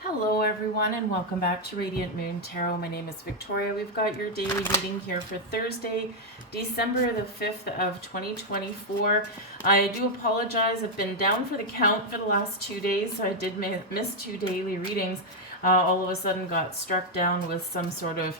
Hello everyone and welcome back to Radiant Moon Tarot. My name is Victoria. We've got your daily reading here for Thursday, December the 5th of 2024. I do apologize. I've been down for the count for the last 2 days, so I did miss 2 daily readings. All of a sudden got struck down with some sort of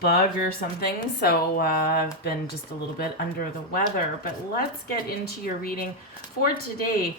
bug or something, so I've been just a little bit under the weather. But let's get into your reading for today.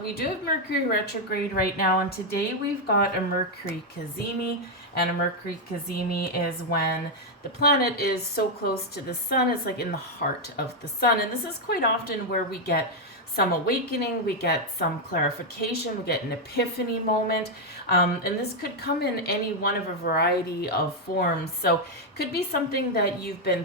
We do have Mercury retrograde right now, and today we've got a Mercury Cazimi, and a Mercury Cazimi is when the planet is so close to the sun, it's like in the heart of the sun, and this is quite often where we get some awakening, we get some clarification, we get an epiphany moment, and this could come in any one of a variety of forms. So could be something that you've been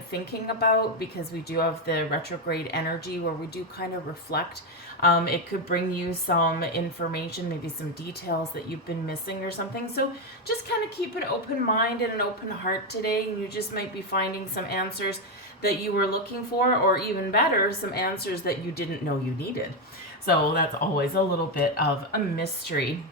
thinking about, because we do have the retrograde energy where we do kind of reflect. It could bring you some information, maybe some details that you've been missing or something. So just kind of keep an open mind and an open heart today, and you just might be finding some answers that you were looking for, or even better, some answers that you didn't know you needed. So that's always a little bit of a mystery.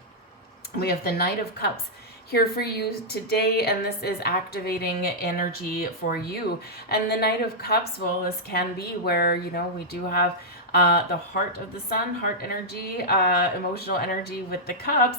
We have the Knight of Cups here for you today, and this is activating energy for you. And the Knight of Cups, well, this can be where, we do have the heart of the sun, heart energy, emotional energy with the cups,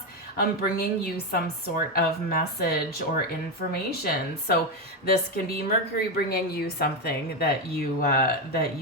bringing you some sort of message or information. So this can be Mercury bringing you something that you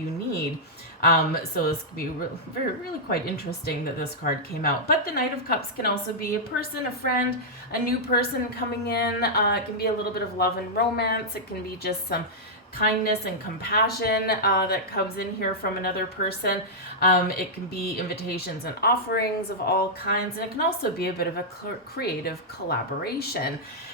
need. So this could be really quite interesting that this card came out. But the Knight of Cups can also be a person, a friend, a new person coming in. It can be a little bit of love and romance. It can be just some kindness and compassion that comes in here from another person. It can be invitations and offerings of all kinds, and it can also be a bit of a creative collaboration.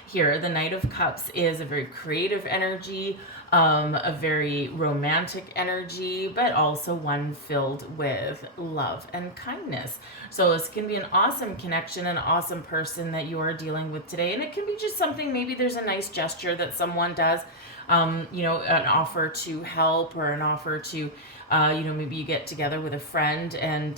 Here, the Knight of Cups is a very creative energy, a very romantic energy, but also one filled with love and kindness. So this can be an awesome connection, an awesome person that you are dealing with today, and it can be just something, maybe there's a nice gesture that someone does, an offer to help, or an offer to, maybe you get together with a friend and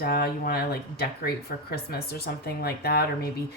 you want to like decorate for Christmas or something like that, or maybe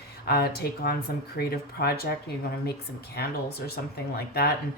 take on some creative project. Maybe you want to make some candles or something like that, and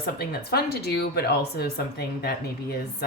something that's fun to do, but also something that maybe is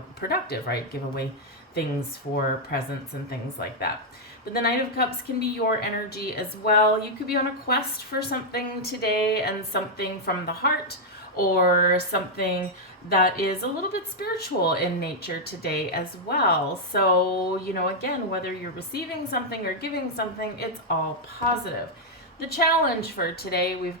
productive, right? Give away things for presents and things like that. But the Knight of Cups can be your energy as well. You could be on a quest for something today, and something from the heart, or something that is a little bit spiritual in nature today as well. So, again, whether you're receiving something or giving something, it's all positive. The challenge for today, we've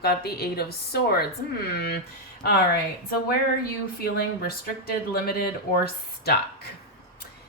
got the Eight of Swords. All right, so where are you feeling restricted, limited, or stuck?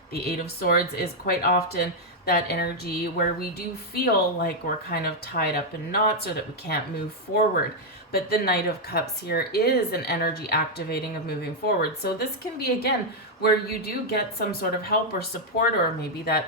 The Eight of Swords is quite often that energy where we do feel like we're kind of tied up in knots, or that we can't move forward. But the Knight of Cups here is an energy activating of moving forward. So this can be, again, where you do get some sort of help or support, or maybe that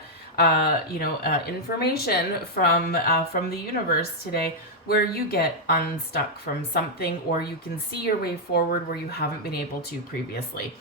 information from the universe today, where you get unstuck from something, or you can see your way forward where you haven't been able to previously.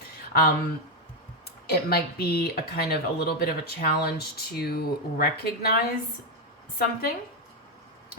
It might be a kind of a little bit of a challenge to recognize something,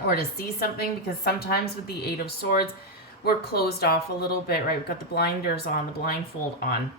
or to see something, because sometimes with the Eight of Swords, we're closed off a little bit, right? We've got the blinders on, the blindfold on,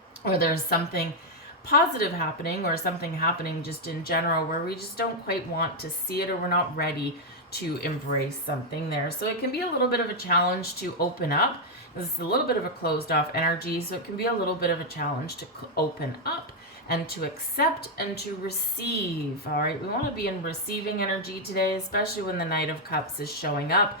or there's something positive happening, or something happening just in general where we just don't quite want to see it, or we're not ready to embrace something there. So it can be a little bit of a challenge to open up. This is a little bit of a closed off energy, so it can be a little bit of a challenge to open up and to accept and to receive. All right, we want to be in receiving energy today, especially when the Knight of Cups is showing up,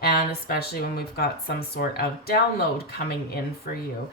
and especially when we've got some sort of download coming in for you.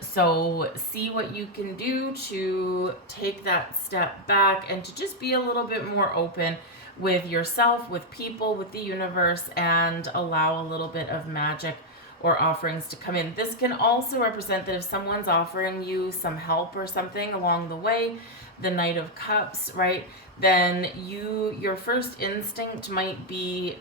So see what you can do to take that step back, and to just be a little bit more open with yourself, with people, with the universe, and allow a little bit of magic or offerings to come in. This can also represent that if someone's offering you some help or something along the way, the Knight of Cups, right, then your first instinct might be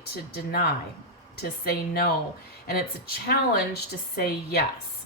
to deny, to say no, and it's a challenge to say yes.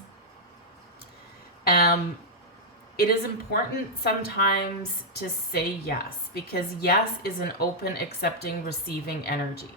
it is important sometimes to say yes, because yes is an open, accepting, receiving energy.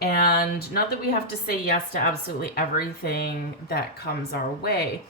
And not that we have to say yes to absolutely everything that comes our way,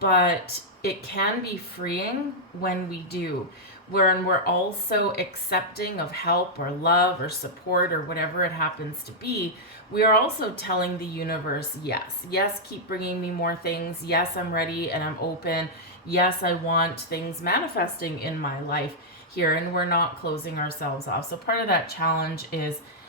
but it can be freeing when we do, when we're also accepting of help or love or support or whatever it happens to be. We are also telling the universe, yes, keep bringing me more things. Yes, I'm ready and I'm open. Yes, I want things manifesting in my life here, and we're not closing ourselves off. So part of that challenge is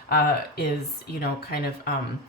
kind of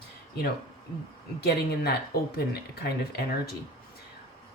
getting in that open kind of energy.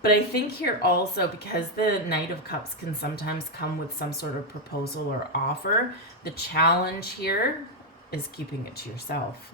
But I think here also, because the Knight of Cups can sometimes come with some sort of proposal or offer, the challenge here is keeping it to yourself.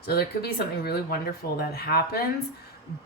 So there could be something really wonderful that happens,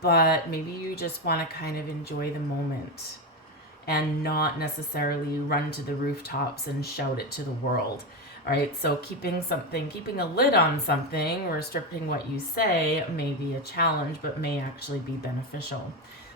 but maybe you just want to kind of enjoy the moment and not necessarily run to the rooftops and shout it to the world. All right, so keeping a lid on something, restricting what you say may be a challenge, but may actually be beneficial.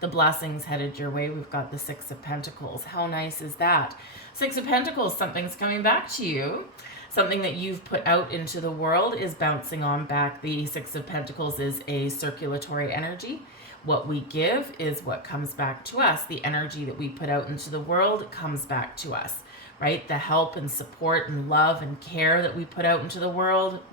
The blessings headed your way. We've got the Six of Pentacles. How nice is that? Six of Pentacles, something's coming back to you. Something that you've put out into the world is bouncing on back. The Six of Pentacles is a circulatory energy. What we give is what comes back to us. The energy that we put out into the world comes back to us, right? The help and support and love and care that we put out into the world,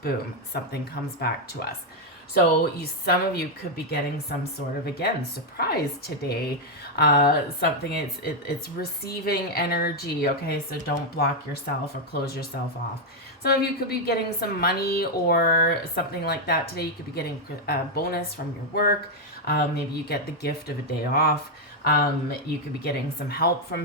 boom, something comes back to us. So some of you could be getting some sort of, again, surprise today. Something, it's receiving energy, okay? So don't block yourself or close yourself off. Some of you could be getting some money or something like that today. You could be getting a bonus from your work. Maybe you get the gift of a day off. You could be getting some help from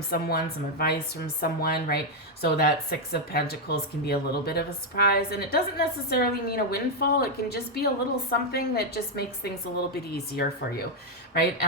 someone, some advice from someone, right? So that Six of Pentacles can be a little bit of a surprise, and it doesn't necessarily mean a windfall. It can just be a little something that just makes things a little bit easier for you, right?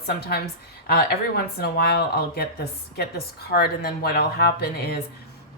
Sometimes every once in a while I'll get this card, and then what'll happen is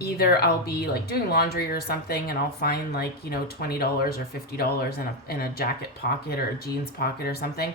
either I'll be like doing laundry or something, and I'll find like, $20 or $50 in a jacket pocket or a jeans pocket or something.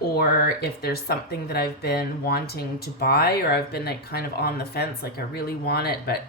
Or if there's something that I've been wanting to buy, or I've been like kind of on the fence, like I really want it, but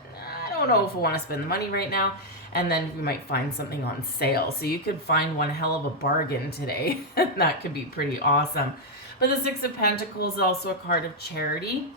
I don't know if I want to spend the money right now. And then you might find something on sale. So you could find one hell of a bargain today. That could be pretty awesome. But the Six of Pentacles is also a card of charity.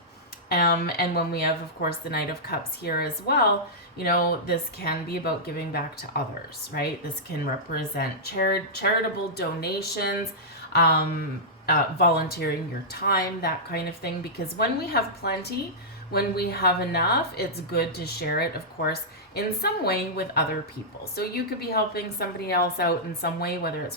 And when we have, of course, the Knight of Cups here as well, this can be about giving back to others, right? This can represent charitable donations, volunteering your time, that kind of thing. Because when we have plenty, when we have enough, it's good to share it, of course, in some way with other people. So you could be helping somebody else out in some way, whether it's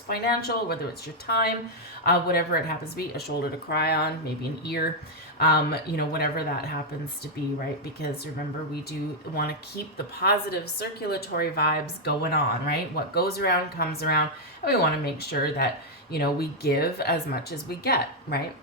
financial, whether it's your time, whatever it happens to be, a shoulder to cry on, maybe an ear, whatever that happens to be, right? Because remember, we do want to keep the positive circulatory vibes going on, right? What goes around comes around. And we want to make sure that, we give as much as we get, right?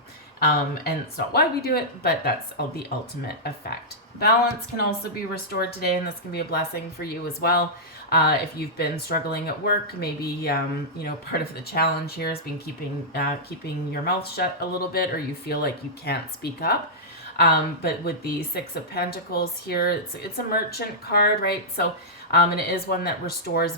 And it's not why we do it, but that's the ultimate effect. Balance can also be restored today, and this can be a blessing for you as well. If you've been struggling at work, maybe part of the challenge here has been keeping your mouth shut a little bit, or you feel like you can't speak up. But with the Six of Pentacles here, it's a merchant card, right? So, and it is one that restores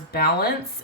balance,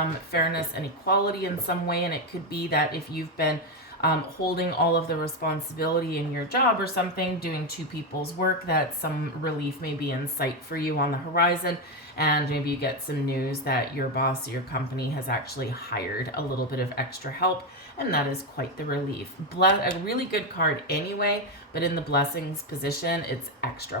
fairness, and equality in some way. And it could be that if you've been holding all of the responsibility in your job or something, doing two people's work, that some relief may be in sight for you on the horizon. And maybe you get some news that your boss or your company has actually hired a little bit of extra help, and that is quite the relief. A really good card anyway, but in the blessings position, it's extra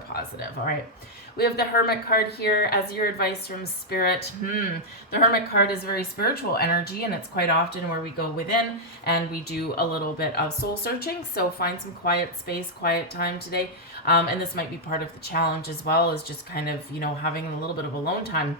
positive. All right. We have the Hermit card here as your advice from Spirit. The Hermit card is very spiritual energy, and it's quite often where we go within and we do a little bit of soul searching. So find some quiet space, quiet time today. And this might be part of the challenge as well, as just kind of, having a little bit of alone time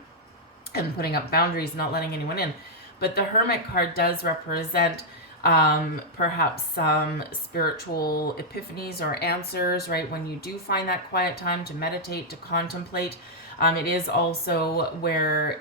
and putting up boundaries, not letting anyone in. But the Hermit card does represent perhaps some spiritual epiphanies or answers, right? When you do find that quiet time to meditate, to contemplate, it is also where,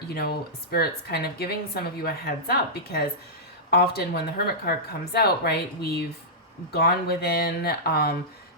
Spirit's kind of giving some of you a heads up, because often when the Hermit card comes out, right, we've gone within,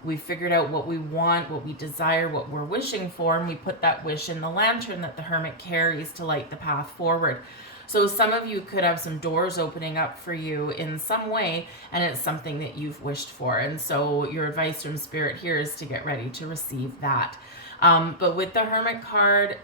we figured out what we want, what we desire, what we're wishing for, and we put that wish in the lantern that the hermit carries to light the path forward. So some of you could have some doors opening up for you in some way, and it's something that you've wished for. And so your advice from Spirit here is to get ready to receive that. But with the Hermit card,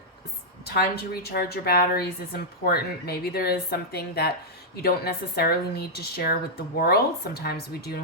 time to recharge your batteries is important. Maybe there is something that you don't necessarily need to share with the world. Sometimes we do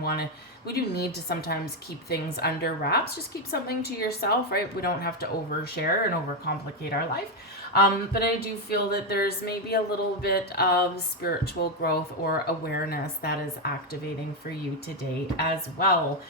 need to sometimes keep things under wraps. Just keep something to yourself, right? We don't have to overshare and overcomplicate our life. But I do feel that there's maybe a little bit of spiritual growth or awareness that is activating for you today as well.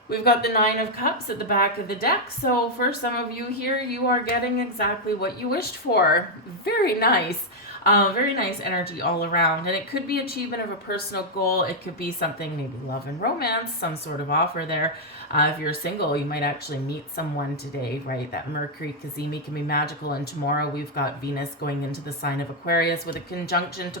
We've got the 9 of Cups at the back of the deck. So for some of you here, you are getting exactly what you wished for. Very nice. Very nice energy all around. And it could be achievement of a personal goal. It could be something, maybe love and romance, some sort of offer there. If you're single, you might actually meet someone today, right? That Mercury Cazimi can be magical. And tomorrow we've got Venus going into the sign of Aquarius with a conjunction to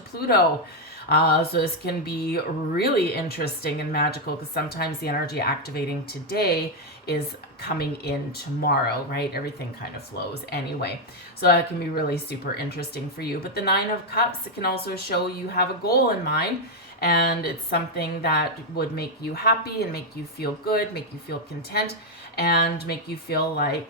Pluto. So this can be really interesting and magical because sometimes the energy activating today is coming in tomorrow, right? Everything kind of flows anyway. So that can be really super interesting for you. But the 9 of Cups, it can also show you have a goal in mind, and it's something that would make you happy and make you feel good, make you feel content, and make you feel like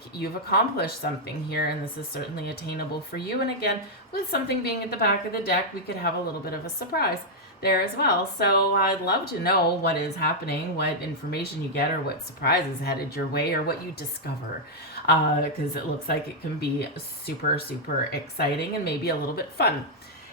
you've accomplished something here, and this is certainly attainable for you. And again, with something being at the back of the deck, we could have a little bit of a surprise there as well. So I'd love to know what is happening, what information you get, or what surprise is headed your way, or what you discover, because it looks like it can be super, super exciting and maybe a little bit fun.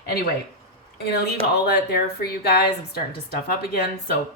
Anyway, I'm going to leave all that there for you guys. I'm starting to stuff up again, so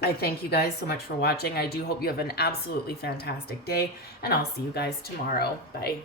I thank you guys so much for watching. I do hope you have an absolutely fantastic day, and I'll see you guys tomorrow. Bye.